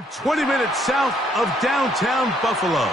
20 minutes south of downtown Buffalo.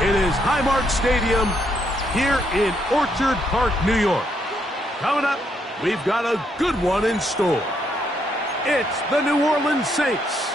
It is Highmark Stadium here in Orchard Park, New York. Coming up, we've got a good one in store. It's the New Orleans Saints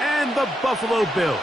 and the Buffalo Bills.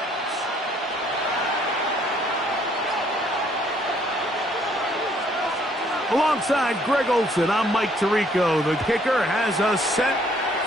Alongside Greg Olson, I'm Mike Tirico. The kicker has us set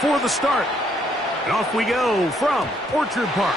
for the start. And off we go from Orchard Park.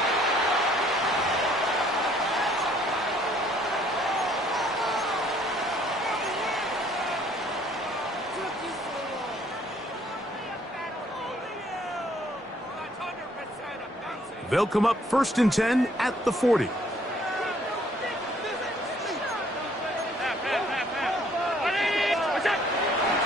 They'll come up 1st and 10 at the 40.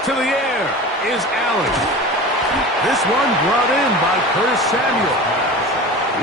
To the air is Allen. This one brought in by Curtis Samuel.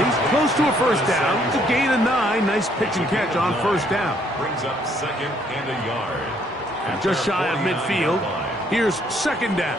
He's close to a first down. It's a gain of 9. Nice pitch and catch on first down. Brings up 2nd and a yard. Just shy of midfield. Here's 2nd down.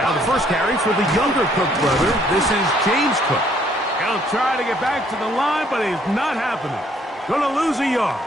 Now the first carry for the younger Cook brother. This is James Cook. He'll try to get back to the line, but it's not happening. Gonna lose a yard.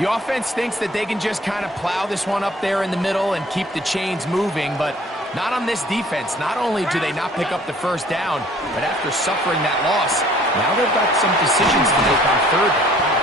The offense thinks that they can just kind of plow this one up there in the middle and keep the chains moving, but not on this defense. Not only do they not pick up the first down, but after suffering that loss, now they've got some decisions to make on 3rd down.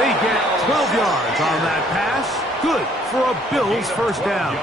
They get 12 yards on that pass. Good for a Bills first down.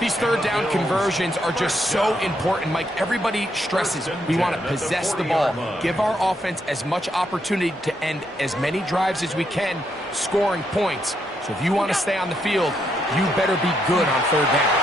These 3rd down conversions are just so important, Mike. Everybody stresses we want to possess the ball, give our offense as much opportunity to end as many drives as we can, scoring points. So if you want to stay on the field, you better be good on 3rd down.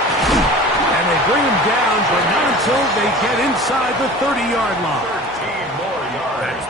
And they bring him down, but not until they get inside the 30-yard line. That's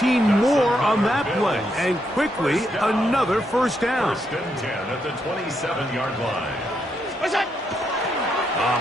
13 more on that play. And quickly, another first down. 1st and 10 at the 27-yard line. What's that?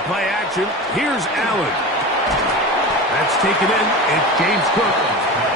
Play action. Here's Allen. That's taken in. It's James Cook.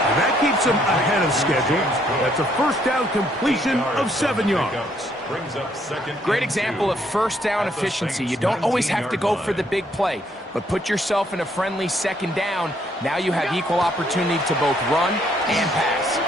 And that keeps him ahead of schedule. That's a first down completion of 7 yards. Brings up 2nd. Great example of first down efficiency. You don't always have to go for the big play, but put yourself in a friendly 2nd down. Now you have equal opportunity to both run and pass.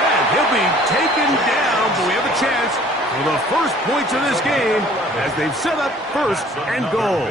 And he'll be taken down, but we have a chance for the first points of this game as they've set up 1st and goal.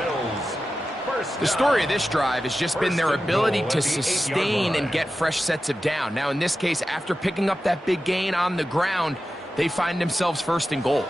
The story of this drive has just been their ability to sustain and get fresh sets of down. Now, in this case, after picking up that big gain on the ground, they find themselves 1st and goal.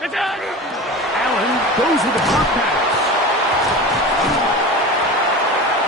Allen goes with a hot pass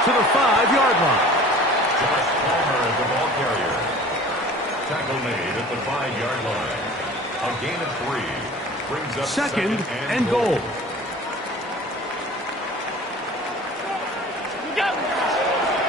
to the 5-yard line. Josh Palmer is the ball carrier. Tackle made at the 5-yard line. A gain of 3. Brings up 2nd and goal.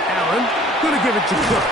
Allen gonna give it to Cook.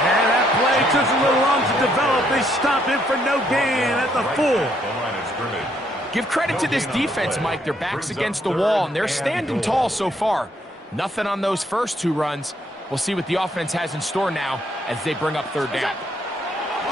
And that play took a little long to develop. They stopped it for no gain at the 4. Give credit to this defense, Mike. Their back's against the wall, and they're standing tall so far. Nothing on those first 2 runs. We'll see what the offense has in store now as they bring up 3rd down.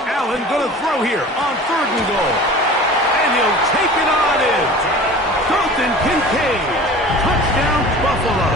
Allen gonna throw here on 3rd and goal. And he'll take it on in. Dalton Kincaid. Touchdown Buffalo.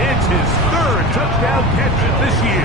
It's his 3rd touchdown catch this year.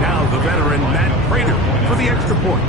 Now the veteran Matt Prater for the extra point.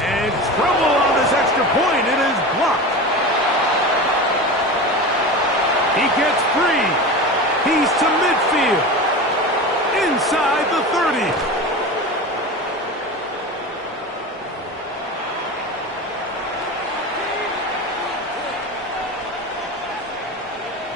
And trouble on this extra point. It is blocked. He gets free. He's to midfield. Inside the 30.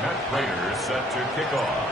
Matt Prater set to kick off.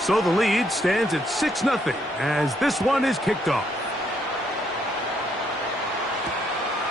So the lead stands at 6-0 as this one is kicked off.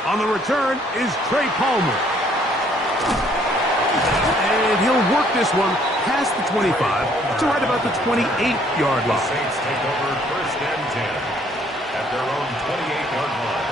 On the return is Trey Palmer. And he'll work this one past the 25 to right about the 28-yard line. The Saints take over 1st and 10 at their own 28-yard line.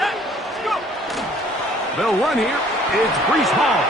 Let's go. They'll run here. It's Breece Hall.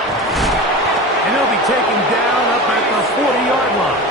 And he'll be taken down up at the 40-yard line.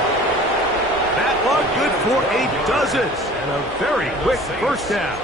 That one good for a dozen. And a very quick first down.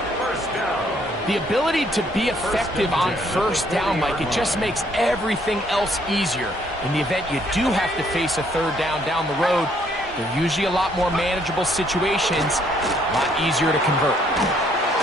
The ability to be effective on first down, Mike, it just makes everything else easier. In the event you do have to face a third down the road, they're usually a lot more manageable situations, a lot easier to convert.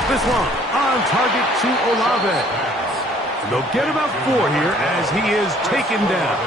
This one on target to Olave. And they'll get about 4 here as he is taken down.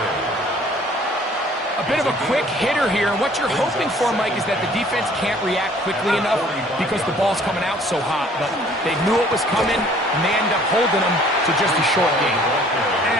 A bit of a quick hitter here, and what you're hoping for, Mike, is that the defense can't react quickly enough because the ball's coming out so hot. But they knew it was coming, and they end up holding them to just a short game.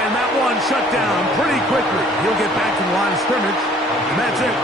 And that one shut down pretty quickly. He'll get back to the line of scrimmage, and that's it.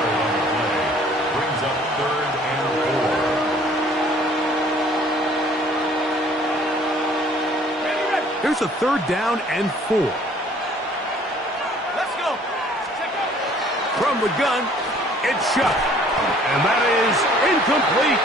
Brings up 3rd and 4. Here's a 3rd down and 4. From the gun, it's shot. And that is incomplete.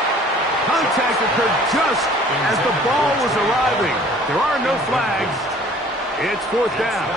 Contact occurred just as the ball was arriving. There are no flags. It's 4th down.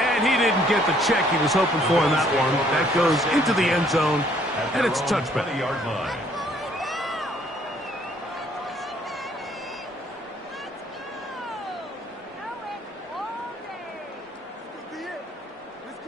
And he didn't get the check he was hoping for in that one. That goes into the end zone, and it's a touchback.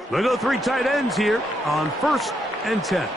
They go 3 tight ends here on 1st and 10.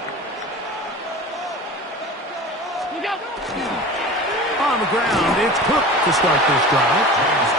On the ground, it's Cook to start this drive.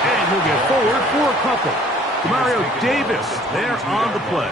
And he'll get forward for a couple. Mario Davis there on the play.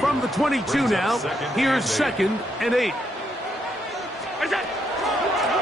From the 22 now, here's 2nd and 8.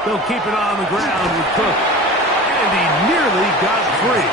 They'll keep it on the ground with Cook. And he nearly got free.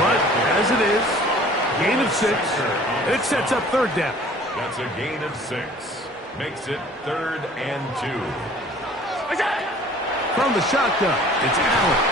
But as it is, gain of 6. It sets up 3rd down. That's a gain of 6. Makes it 3rd and 2. From the shotgun, it's Allen.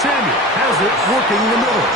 Samuel has it working the middle.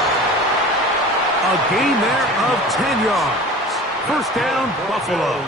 A gain there of 10 yards. 1st down, Buffalo.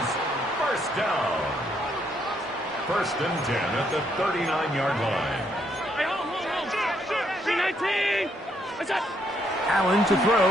First down. 1st and 10 at the 39-yard line. Allen to throw.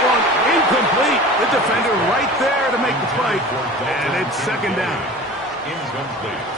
One incomplete. The defender right there to make the play. And it's 2nd down. Incomplete.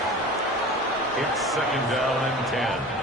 It's 2nd down and 10.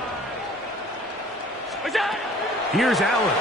Here's Allen.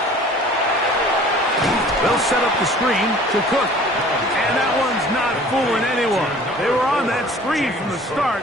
They'll set up the screen to Cook. And that one's not fooling anyone. They were on that screen from the start.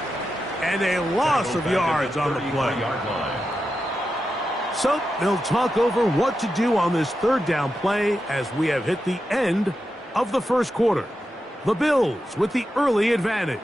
And a loss of yards on the play. So they'll talk over what to do on this 3rd down play as we have hit the end of the 1st quarter. The Bills with the early advantage.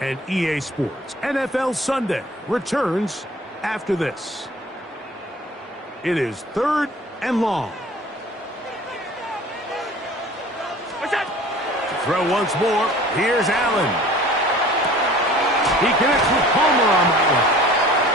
And EA Sports NFL Sunday returns after this. It is 3rd and long. To throw once more. Here's Allen. He connects with Palmer on that one.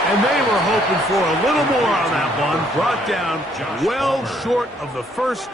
And they were hoping for a little more on that one. Brought down well short of the 1st.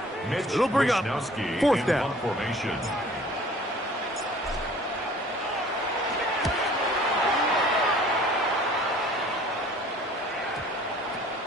It'll bring up 4th down.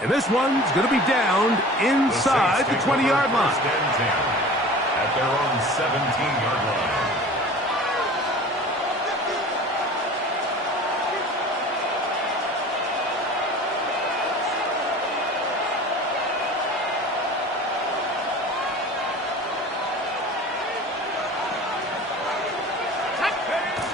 And this one's going to be downed inside the 20-yard line. At their own 17-yard line.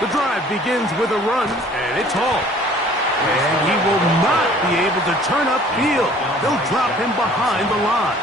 The drive begins with a run, and it's Hall. And he will not be able to turn upfield. They'll drop him behind the line.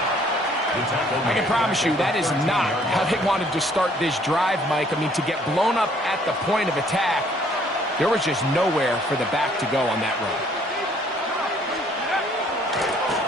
I can promise you that is not how they wanted to start this drive, Mike. I mean, to get blown up at the point of attack, there was just nowhere for the back to go on that run.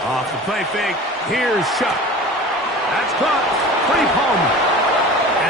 Off the play fake, here's Shuck. That's caught. Trey Palmer.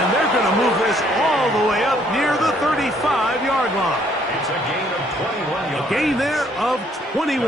And they're going to move this all the way up near the 35-yard line. It's a gain of 21 yards. A gain there of 21.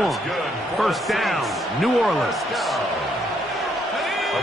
First down, New Orleans. A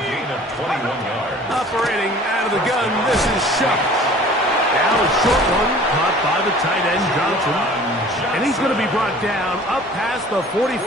gain of 21 yards. Operating out of the gun, this is Shuck. Now a short one caught by the tight end Johnson. And he's going to be brought down up past the 45. 4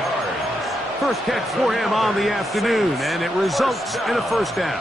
yards. First catch for him on the afternoon, and it results in a first down.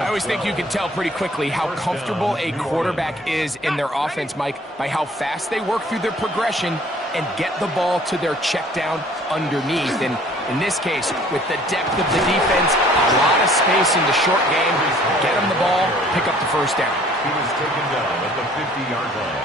I always think you can tell pretty quickly how comfortable a quarterback is in their offense, Mike, by how fast they work through their progression and get the ball to their check down underneath. And in this case, with the depth of the defense, a lot of space in the short game, get them the ball, pick up the first down. He was taken down at the 50-yard line.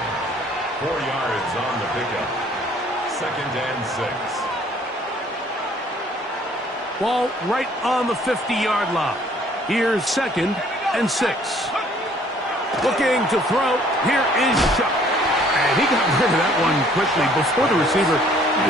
4 yards on the pickup. 2nd and 6. Ball right on the 50-yard line. Here's 2nd and 6. Looking to throw. Here is Shough. And he got rid of that one quickly before the receiver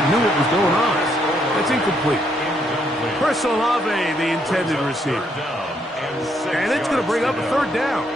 knew what was going on. That's incomplete. Chris Olave, the intended receiver. And it's going to bring up a 3rd down.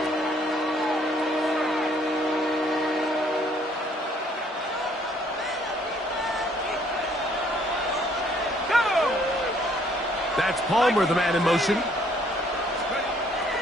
That's Palmer, the man in motion.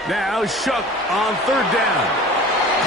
Now Shough on 3rd down.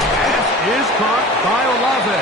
Pass is caught by Olave.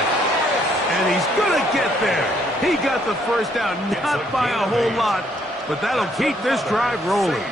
And he's going to get there. He got the first down, not by a whole lot, but that'll keep this drive rolling.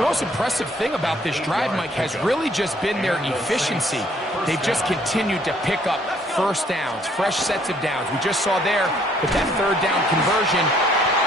The most impressive thing about this drive, Mike, has really just been their efficiency. They've just continued to pick up first downs, fresh sets of downs. We just saw there with that 3rd down conversion,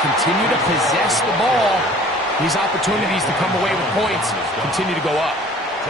continue to possess the ball. These opportunities to come away with points continue to go up.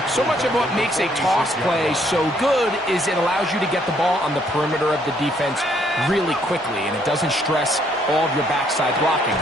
So much of what makes a toss play so good is it allows you to get the ball on the perimeter of the defense really quickly, and it doesn't stress all of your backside blocking.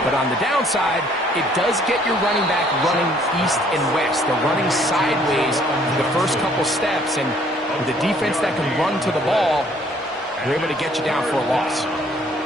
But on the downside, it does get your running back running east and west. They're running sideways the first couple steps, and with a defense that can run to the ball, they're able to get you down for a loss.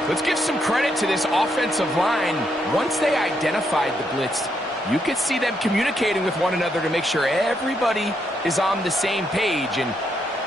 Let's give some credit to this offensive line. Once they identified the blitz, you could see them communicating with one another to make sure everybody is on the same page, and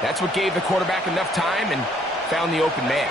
that's what gave the quarterback enough time and found the open man.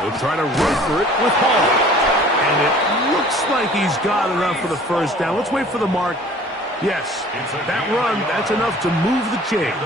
We'll try to run for it with Hall. And it looks like he's got enough for the first down. Let's wait for the mark. Yes, that run, that's enough to move the chains.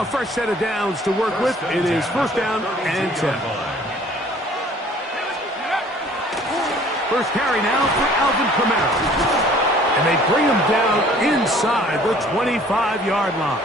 A fresh set of downs to work with. It is 1st down and 10. First carry now for Alvin Kamara. And they bring him down inside the 25-yard line.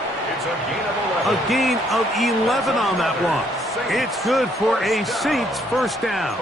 A gain of 11 on that one. It's good for a Saints first down.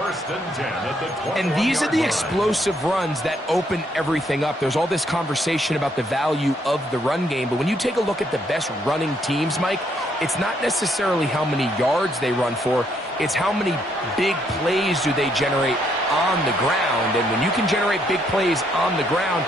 And these are the explosive runs that open everything up. There's all this conversation about the value of the run game, but when you take a look at the best running teams, Mike, it's not necessarily how many yards they run for, it's how many big plays do they generate on the ground. And when you can generate big plays on the ground,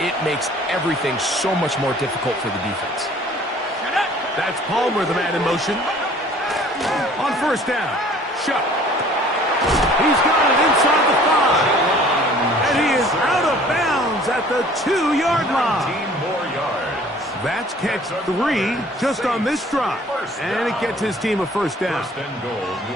it makes everything so much more difficult for the defense. That's Palmer, the man in motion. On first down, Shough. He's got it inside the 5. And he is out of bounds at the 2-yard line. 15 more yards. That's catch 3 just on this drive. And it gets his team a first down.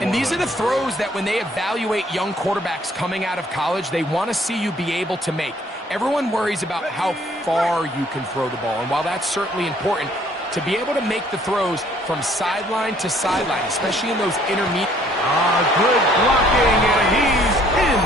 And these are the throws that when they evaluate young quarterbacks coming out of college, they want to see you be able to make. Everyone worries about how far you can throw the ball. And while that's certainly important, to be able to make the throws from sideline to sideline, especially in those intermediate. Good blocking, and he's in.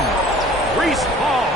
Breece Hall,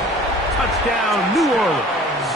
touchdown, New Orleans.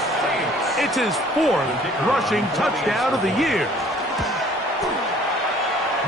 It's his 4th rushing touchdown of the year.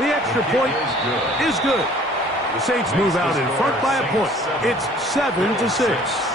The extra point is good. The Saints move out in front by a point. It's 7-6.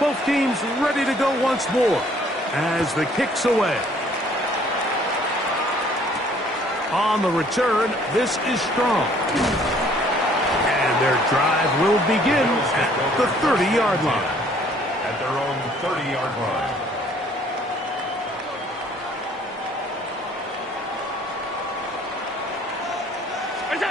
Both teams ready to go once more as the kick's away. On the return, this is strong. And their drive will begin at the 30-yard line. At their own 30-yard line.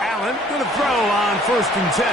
Allen going to throw on 1st and 10.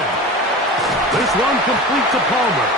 This one complete to Palmer.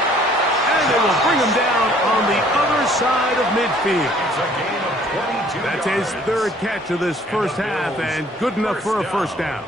And they will bring him down on the other side of midfield. That's his 3rd catch of this first half, and good enough for a first down.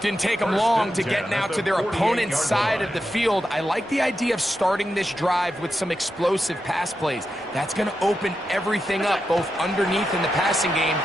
Didn't take them long to get now to their opponent's side of the field. I like the idea of starting this drive with some explosive pass plays. That's going to open everything up, both underneath in the passing game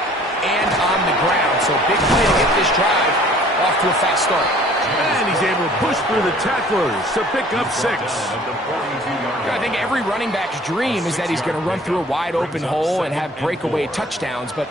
and on the ground. So big play to get this drive off to a fast start. And he's able to push through the tacklers to pick up 6. I think every running back's dream is that he's going to run through a wide open hole and have breakaway touchdowns, but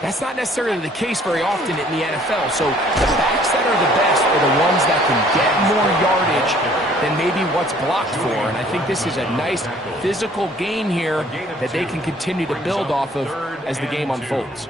that's not necessarily the case very often in the NFL. So the backs that are the best are the ones that can get more yardage than maybe what's blocked for. And I think this is a nice physical gain here that they can continue to build off of as the game unfolds.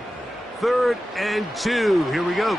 3rd and 2. Here we go.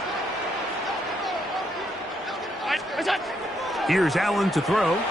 Here's Allen to throw. And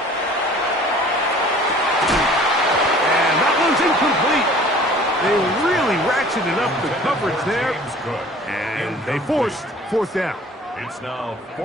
that one's incomplete. They really ratcheted up the coverage there, and they forced 4th down.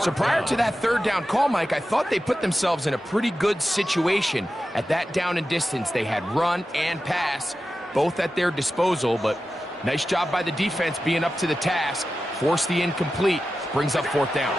So prior to that 3rd down call, Mike, I thought they put themselves in a pretty good situation at that down and distance. They had run and pass, both at their disposal, but nice job by the defense being up to the task. Force the incomplete, brings up 4th down.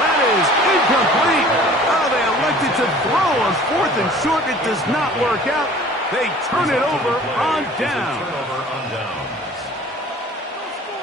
That is incomplete. Oh, they elected to throw on 4th and short. It does not work out. They turn it over on down.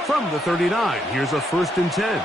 From the 39, here's a 1st and 10.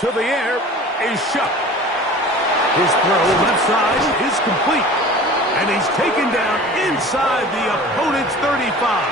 To the air is Shuck. His throw left side is complete. And he's taken down inside the opponent's 35.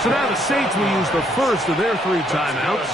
So now the Saints will use the first of their 3 timeouts.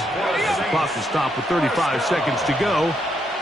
The clock will stop with 35 seconds to go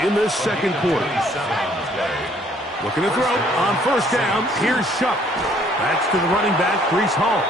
in this 2nd quarter. Looking to throw on 1st down. Here's Shuck. That's to the running back, Breece Hall.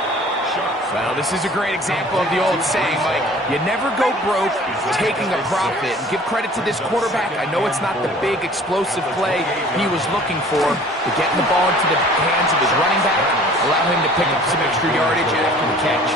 Well, this is a great example of the old saying, Mike. You never go broke taking a profit. And give credit to this quarterback. I know it's not the big explosive play he was looking for, but getting the ball into the hands of his running back, allow him to pick up some extra yardage after the catch.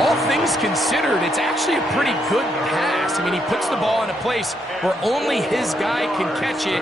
All things considered, it's actually a pretty good pass. I mean, he puts the ball in a place where only his guy can catch it.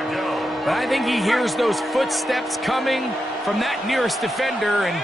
But I think he hears those footsteps coming from that nearest defender, and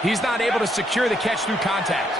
he's not able to secure the catch through contact.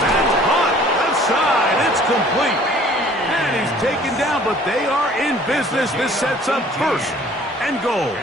That's hot. Left side. It's complete. And he's taken down, but they are in business. This sets up 1st and goal.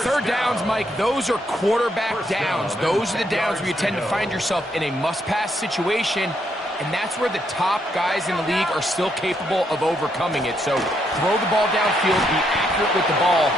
3rd downs, Mike, those are quarterback downs. Those are the downs where you tend to find yourself in a must-pass situation, and that's where the top guys in the league are still capable of overcoming it. So throw the ball downfield, be accurate with the ball.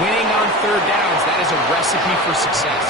Winning on 3rd downs, that is a recipe for success.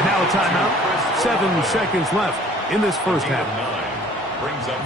And now a timeout. 7 seconds left in this 1st half.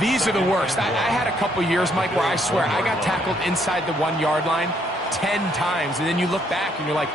These are the worst. I had a couple years, Mike, where I swear I got tackled inside the 1-yard line 10 times, and then you look back and you're like,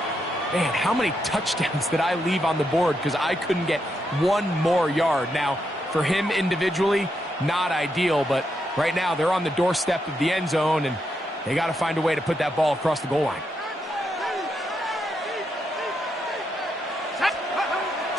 man, how many touchdowns did I leave on the board because I couldn't get 1 more yard? Now, for him individually, not ideal, but right now they're on the doorstep of the end zone, and they got to find a way to put that ball across the goal line.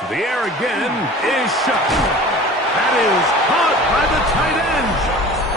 To the air again is Shuck. That is caught by the tight end,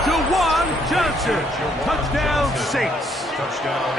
Juwan Johnson. Touchdown, Saints.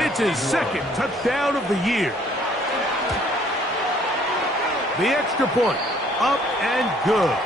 It's his 2nd touchdown of the year. The extra point, up and good.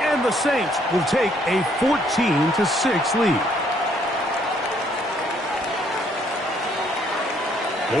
And the Saints will take a 14-6 lead.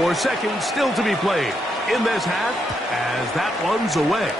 4 seconds still to be played in this half as that one's away.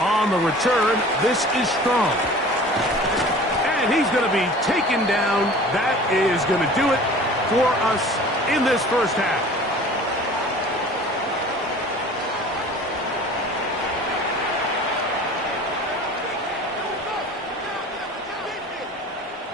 On the return, this is Strong. And he's going to be taken down. That is going to do it for us in this 1st half.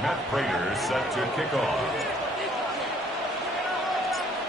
Matt Prater set to kick off.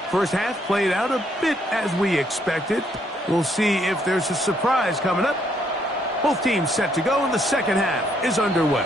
1st half played out a bit as we expected. We'll see if there's a surprise coming up. Both teams set to go, and the 2nd half is underway.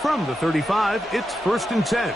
From the 35, it's 1st and 10.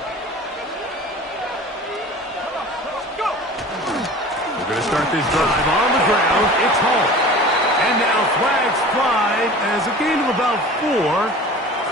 We're going to start this drive on the ground. It's Hall. And now flags fly as a gain of about 4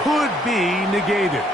could be negated.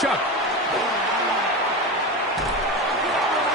Chuck.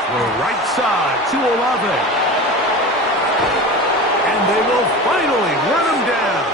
The right side to Olave. And they will finally run him down.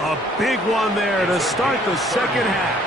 A big one there to start the second half.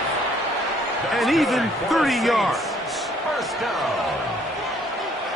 And even 30 yards. First down.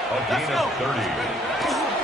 A gain of 30.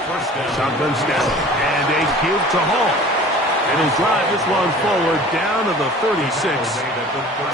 First down. Shotgun snap. And a give to Hall. And he'll drive this one forward down to the 36.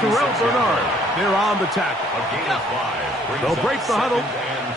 Terrell Bernard, they're on the tackle. A gain of 5. They'll break the huddle.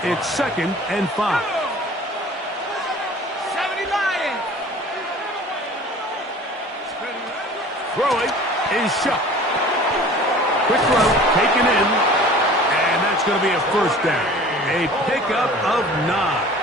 It's 2nd and 5. 70 Lions. Throwing is Shuck. Quick throw, taken in. And that's going to be a first down. A pickup of 9.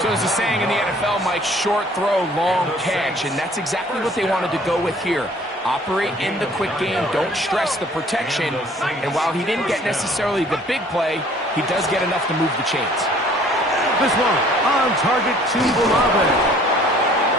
So there's a saying in the NFL, Mike, short throw, long catch, and that's exactly what they wanted to go with here. Operate in the quick game, don't stress the protection, and while he didn't get necessarily the big play, he does get enough to move the chains. This one on target to Olave.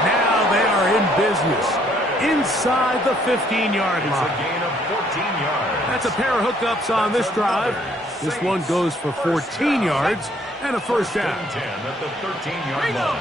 Now they are in business inside the 15-yard line. A gain of 14 yards. That's a pair of hookups on this drive. This one goes for 14 yards. And a first down. 10 at the 13-yard line.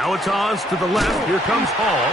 Now it's Oz to the left. Here comes Hall.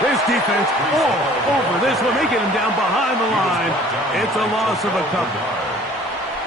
This defense all over this one. They get him down behind the line. It's a loss of a couple.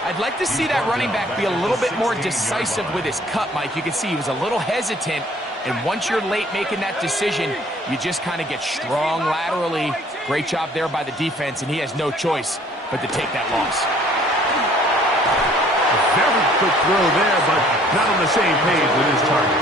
I'd like to see that running back be a little bit more decisive with his cut, Mike. You can see he was a little hesitant. And once you're late making that decision, you just kind of get strong laterally. Great job there by the defense, and he has no choice but to take that loss. Very quick throw there, but not on the same page with his target.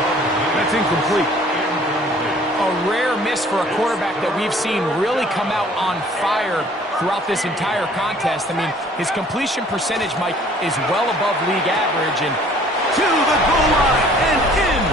That's incomplete. A rare miss for a quarterback that we've seen really come out on fire throughout this entire contest. I mean, his completion percentage, Mike, is well above league average. And to the goal line and in.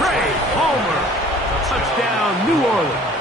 Trey Palmer. Touchdown, New Orleans.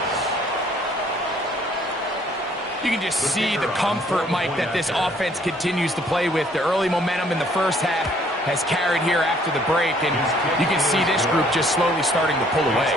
You can just see the comfort, Mike, that this offense continues to play with. The early momentum in the first half has carried here after the break, and you can see this group just slowly starting to pull away.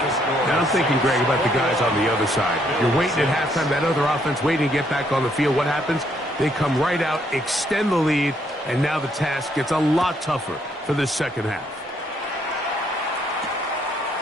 Now I'm thinking, Greg, about the guys on the other side. You're waiting at halftime, that other offense waiting to get back on the field. What happens? They come right out, extend the lead, and now the task gets a lot tougher for this second half.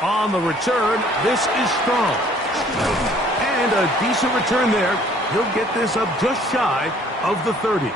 On the return, this is strong. And a decent return there. He'll get this up just shy of the 30.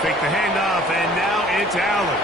Fake the handoff, and now it's Allen.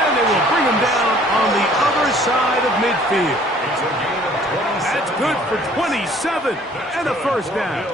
And they will bring him down on the other side of midfield. It's a gain of 27. That's good for 27 and a first down.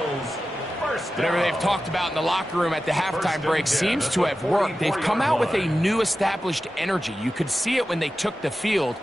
Whatever they've talked about in the locker room at the halftime break seems to have worked. They've come out with a new established energy. You could see it when they took the field.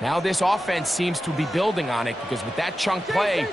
Now this offense seems to be building on it because with that chunk play,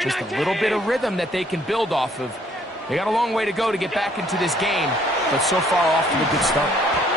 just a little bit of rhythm that they can build off of. They got a long way to go to get back into this game, but so far off to a good start.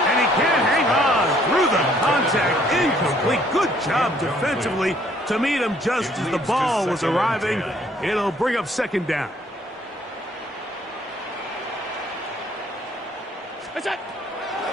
And he can't hang on through the contact. Incomplete. Good job defensively to meet him just as the ball was arriving. It'll bring up second down.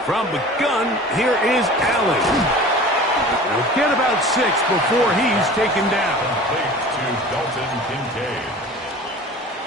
From the gun, here is Allen. He'll get about 6 before he's taken down. To Dalton Kincaid.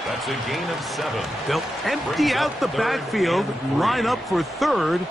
That's a gain of 7. They'll empty out the backfield, line up for 3rd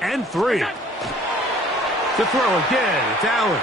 and 3. To throw again, it's Allen.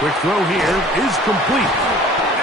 Quick throw here is complete.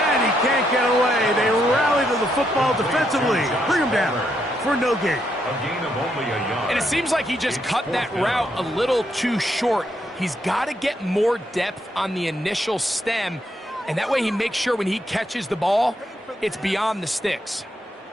And he can't get away. They rally to the football defensively. Bring him down for no gain. A gain of only a yard. And it seems like he just cut that route a little too short. He's got to get more depth on the initial stem, and that way he makes sure when he catches the ball, it's beyond the sticks.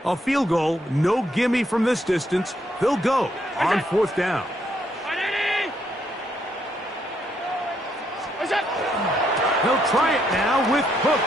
A field goal, no gimme from this distance. They'll go on 4th down. He'll try it now with Hook.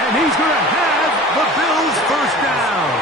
And he's going to have the Bills first down.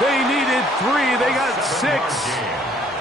They needed 3. They got 6.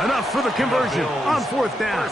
Enough for the conversion on 4th down.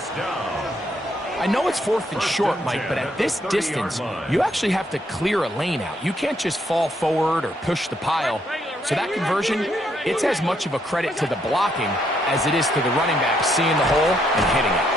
I know it's 4th and short, Mike, but at this distance, you actually have to clear a lane out. You can't just fall forward or push the pile. So that conversion, it's as much of a credit to the blocking as it is to the running back seeing the hole and hitting it.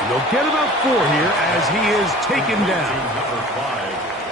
And they'll get about 4 here as he is taken down.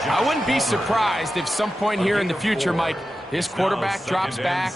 I wouldn't be surprised if some point here in the future, Mike, this quarterback drops back.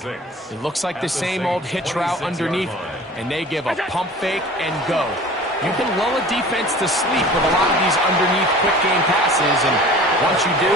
It looks like the same old hitch route underneath, and they give a pump fake and go. You can lull a defense to sleep with a lot of these underneath quick game passes, and once you do,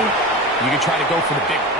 you can try to go for the big one.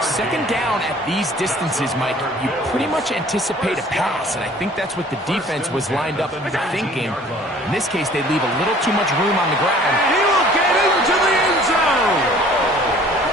2nd down at these distances, Mike, you pretty much anticipate a pass, and I think that's what the defense was lined up thinking. In this case, they leave a little too much room on the ground. And he will get into the end zone.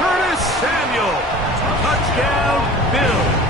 Curtis Samuel, touchdown Bills.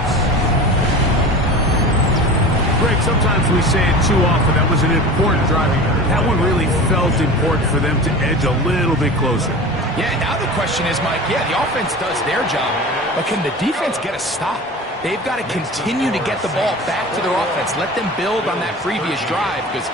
Greg, sometimes we say it too often. That was an important driving. That one really felt important for them to edge a little bit closer. Yeah, now the question is, Mike, yeah, the offense does their job, but can the defense get a stop? They've got to continue to get the ball back to their offense. Let them build on that previous drive because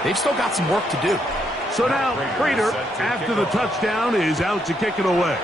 they've still got some work to do. So now, Prater, after the touchdown, is out to kick it away.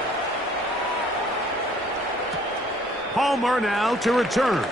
Palmer now to return.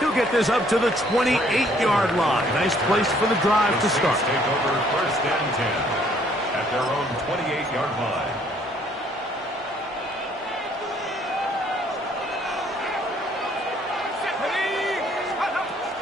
He'll get this up to the 28-yard line. Nice place for the drive to start. Take over 1st and 10 at their own 28-yard line.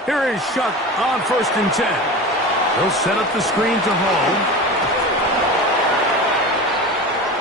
Here is Shuck on 1st and 10. He'll set up the screen to Hall.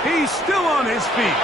He's still on his feet.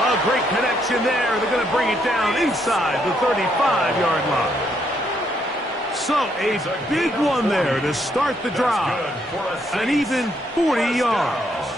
A great connection there. They're going to bring it down inside the 35-yard line. So a big one there to start the drive. An even 40 yards.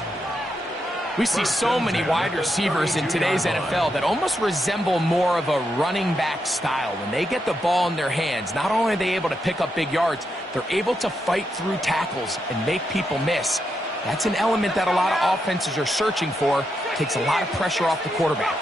We see so many wide receivers in today's NFL that almost resemble more of a running back style. When they get the ball in their hands, not only are they able to pick up big yards, they're able to fight through tackles and make people miss. That's an element that a lot of offenses are searching for. Takes a lot of pressure off the quarterback.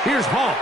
Here's Hall.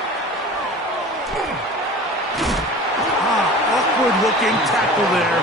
Awkward-looking tackle there.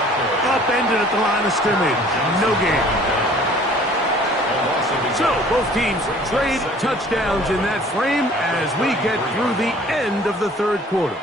Upended at the line of scrimmage. No gain. So, both teams trade touchdowns in that frame as we get through the end of the 3rd quarter.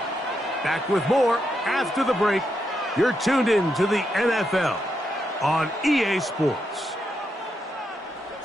Back with more after the break. You're tuned in to the NFL on EA Sports.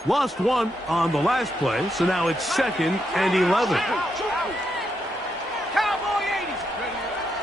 Lost 1 on the last play, so now it's 2nd and 11.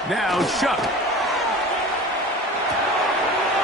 Now Shuck.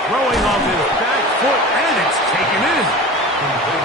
Throwing off his back foot, and it's taken in.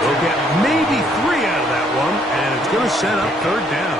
They'll get maybe 3 out of that one, and it's going to set up 3rd down.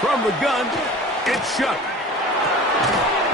From the gun, it's Shuck.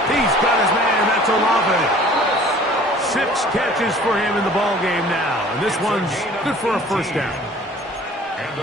He's got his man, that's Olave. 6 catches for him in the ball game now, and this one's good for a 1st down.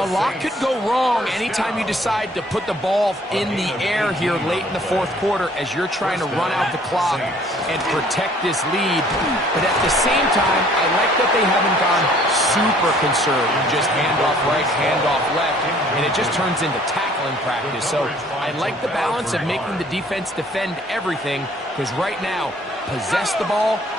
A lot could go wrong anytime you decide to put the ball in the air here late in the 4th quarter as you're trying to run out the clock and protect this lead. But at the same time, I like that they haven't gone super conserved. Just handoff right, handoff left, and it just turns into tackling practice. So I like the balance of making the defense defend everything because right now, possess the ball,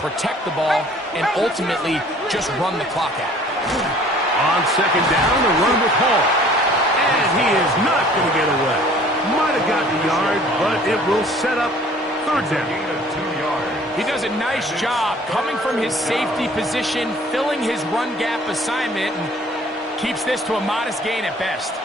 protect the ball, and ultimately just run the clock out. On 2nd down, a run with Hall. And he is not going to get away. Might have gotten a yard, but it will set up 3rd down. He does a nice job coming from his safety position, filling his run gap assignment, and keeps this to a modest gain at best.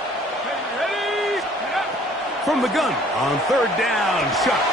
From the gun, on 3rd down, Shuck.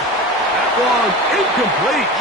That one incomplete.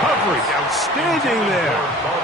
Coverage outstanding there.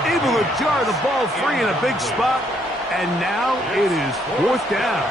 Able to jar the ball free in a big spot. And now it is 4th down.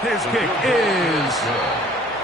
His kick is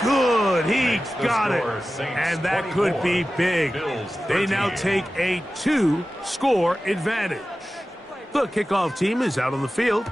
good. He got it. And that could be big. They now take a 2-score advantage. The kickoff team is out on the field.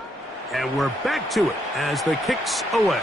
And we're back to it as the kick's away.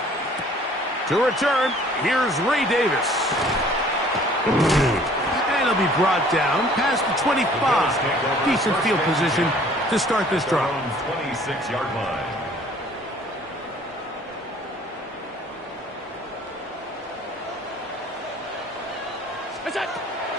To return, here's Ray Davis. And he'll be brought down past the 25. Decent field position to start this drive. 26-yard line.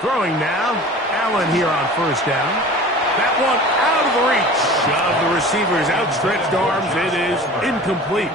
Throwing now. Allen here on first down. That one out of the reach of the receiver's outstretched arms. It is incomplete.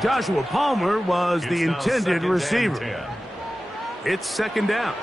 Joshua Palmer was the intended receiver. It's second down.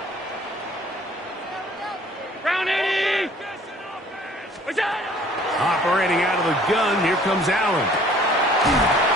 Operating out of the gun, here comes Allen.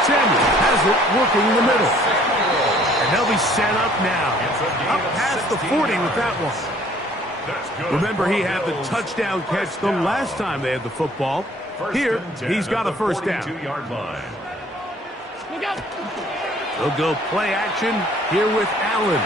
Samuel has it working in the middle. And they'll be set up now. Up past the 40 with that one. Remember, he had the touchdown catch the last time they had the football. Here, he's got a first down. They'll go play action here with Allen.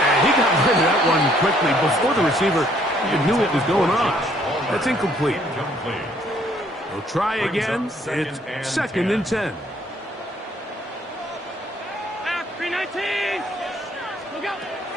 And he got rid of that one quickly before the receiver even knew what was going on. That's incomplete. They'll try again. It's second and 10.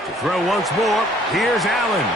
To throw once more, here's Allen.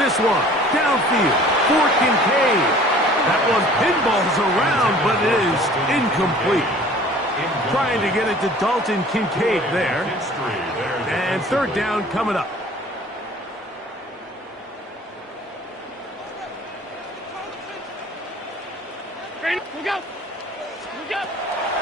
This one, downfield, for Kincaid. That one pinballs around, but it is incomplete. Trying to get it to Dalton Kincaid there. And third down coming up.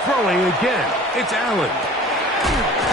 Throwing again, it's Allen.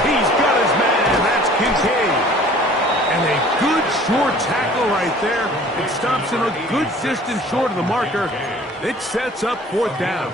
He's got his man, that's Kincaid. And a good short tackle right there. It stops him a good distance short of the marker. It sets up fourth down.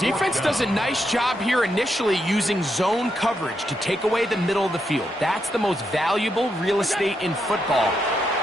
Defense does a nice job here initially using zone coverage to take away the middle of the field. That's the most valuable real estate in football.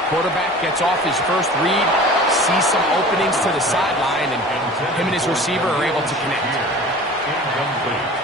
Quarterback gets off his first read, sees some openings to the sideline, and him and his receiver are able to connect. Incomplete.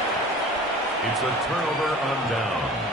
It's a turnover on downs.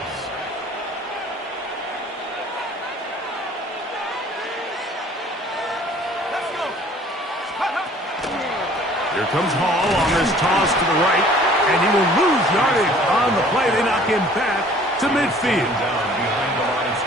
Here comes Hall on this toss to the right, and he will lose yardage on the play. They knock him back to midfield.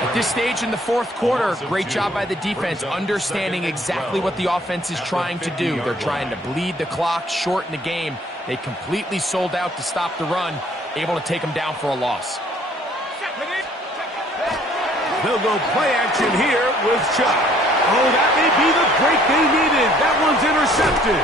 At this stage in the fourth quarter, great job by the defense, understanding exactly what the offense is trying to do. They're trying to bleed the clock, shorten the game. They completely sold out to stop the run, able to take them down for a loss. They'll go play action here with Chuck. Oh, that may be the break they needed. That one's intercepted.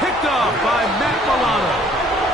Picked off by Matt Milano.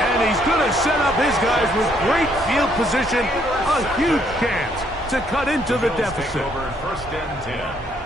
And he's going to set up his guys with great field position. A huge chance to cut into the deficit. Over first and 10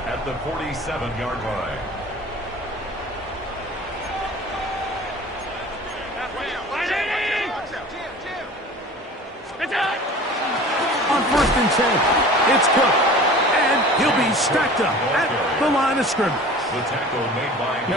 at the 47-yard line. On first and 10, it's Cook. And he'll be stacked up at the line of scrimmage.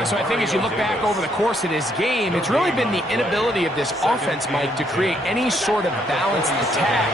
So I think as you look back over the course of this game, it's really been the inability of this offense, Mike, to create any sort of balanced attack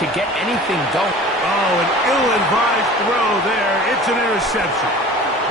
to get anything going. Oh, an ill-advised throw there. It's an interception.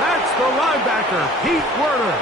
That's the linebacker, Pete Werner.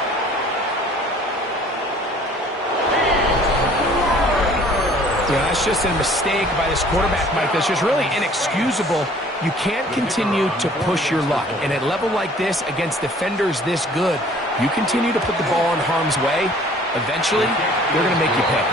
Yeah, that's just a mistake by this quarterback, Mike. That's just really inexcusable. You can't continue to push your luck. And at a level like this, against defenders this good, you continue to put the ball in harm's way, eventually, they're going to make you pay.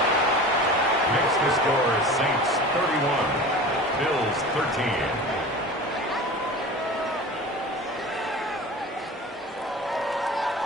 Next to score is Saints 31, Bills 13.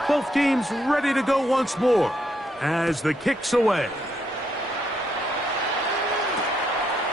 Both teams ready to go once more as the kick's away.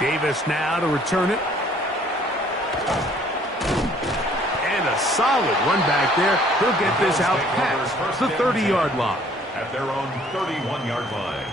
Davis now to return it. And a solid run back there. He'll get this out past the 30-yard line. At their own 31-yard line.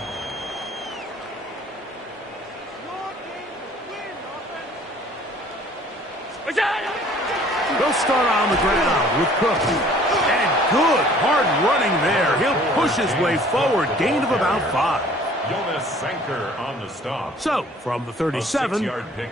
They'll start on the ground with Cook. And good hard running there. He'll push his way forward. Gain of about 5. Jonas Sanker on the stop. So, from the 37,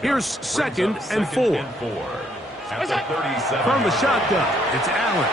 here's second and 4. At the 37. From the shotgun, it's Allen.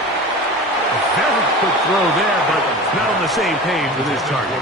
A very quick throw there, but not on the same page with his target.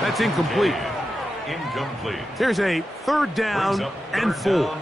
That's incomplete. Incomplete. Here's a third down and 4.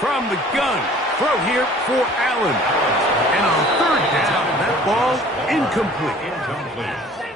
From the gun, throw here for Allen. And on third down, that ball incomplete.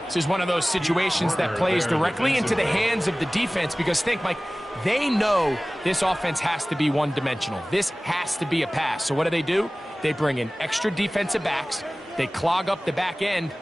This is one of those situations that plays directly into the hands of the defense because think, Mike, they know this offense has to be one-dimensional. This has to be a pass. So what do? They bring in extra defensive backs. They clog up the back end.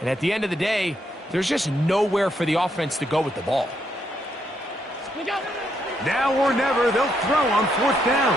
And at the end of the day, there's just nowhere for the offense to go with the ball. Now or never, they'll throw on fourth down.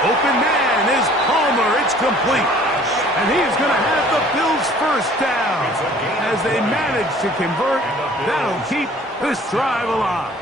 Open man is Palmer. It's complete. And he is going to have the Bills first down. As they manage to convert, that'll keep this drive alive.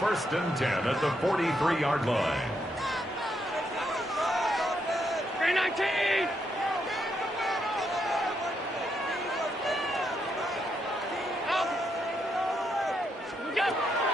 First and 10 at the 43-yard line. 319!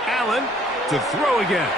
Allen to throw again.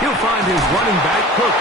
He'll find his running back, Cook.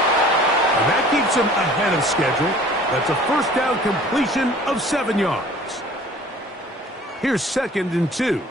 And that keeps him ahead of schedule. That's a first down completion of 7 yards. Here's second and 2.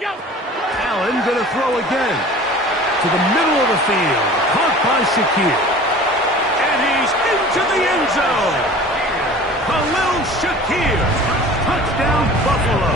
Allen going to throw again. To the middle of the field. Caught by Shakir. And he's into the end zone. Khalil Shakir. Touchdown, Buffalo.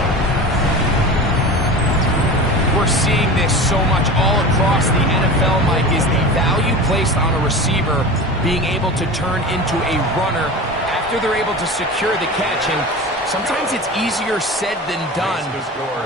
We're seeing this so much all across the NFL, Mike, is the value placed on a receiver being able to turn into a runner after they're able to secure the catch. And sometimes it's easier said than done.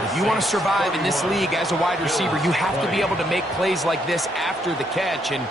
If you want to survive in this league as a wide receiver, you have to be able to make plays like this after the catch. And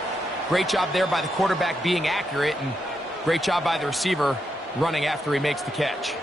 great job there by the quarterback being accurate, and great job by the receiver running after he makes the catch.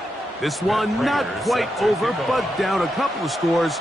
This one not quite over, but down a couple of scores.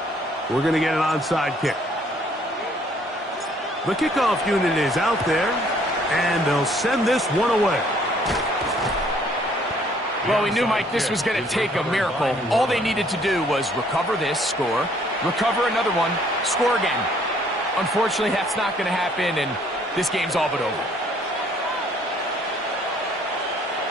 We're going to get an onside kick. The kickoff unit is out there, and they'll send this one away. Well, we knew, Mike, this was going to take a miracle. All they needed to do was recover this, score, recover another one, score again. Unfortunately, that's not going to happen, and this game's all but over.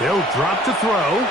They'll drop to throw.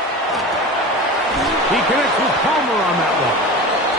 He connects with Palmer on that one.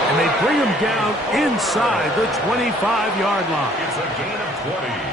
And they bring him down inside the 25-yard line. It's a gain of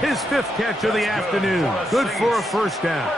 20. His fifth catch of the afternoon. Good for a first down.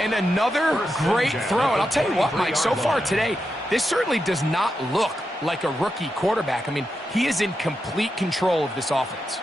And another great throw. And I'll tell you what, Mike, so far today, this certainly does not look like a rookie quarterback. I mean, he is in complete control of this offense.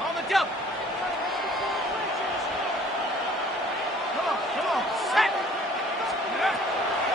On the jump!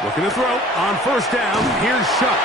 Looking to throw on first down. Here's Shuck.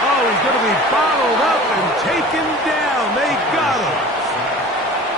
Oh, he's going to be bottled up and taken down. They got him.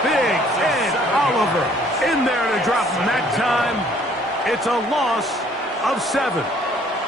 Big Ed Oliver in there to drop him that time. It's a loss of 7.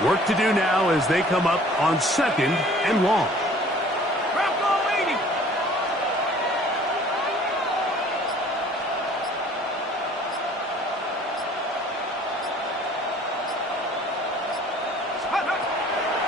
Work to do now as they come up on second and long.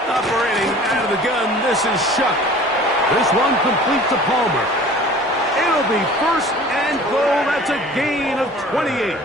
Operating out of the gun, this is Shuck. This one complete to Palmer. It'll be first and goal. That's a gain of 28.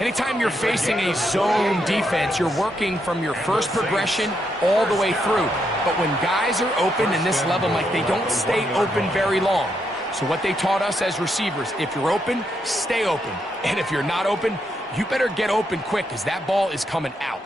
Anytime you're facing a zone defense, you're working from your first progression all the way through. But when guys are open in this level, Mike, they don't stay open very long. So what they taught us as receivers, if you're open, stay open. And if you're not open, you better get open quick because that ball is coming out.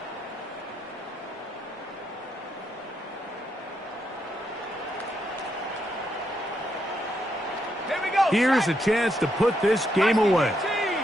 Here's a chance to put this game away.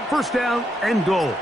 First down and goal.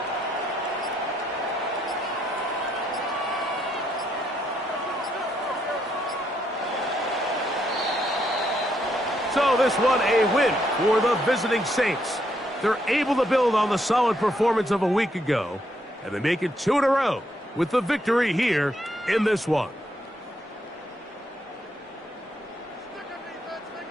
So this one a win for the visiting Saints. They're able to build on the solid performance of a week ago, and they make it 2 in a row with the victory here in this one.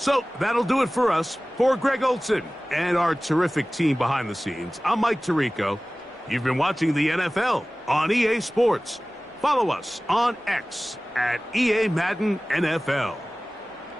So that'll do it for us. For Greg Olson and our terrific team behind the scenes, I'm Mike Tirico. You've been watching the NFL on EA Sports. Follow us on X at EA Madden NFL.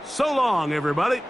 So long, everybody.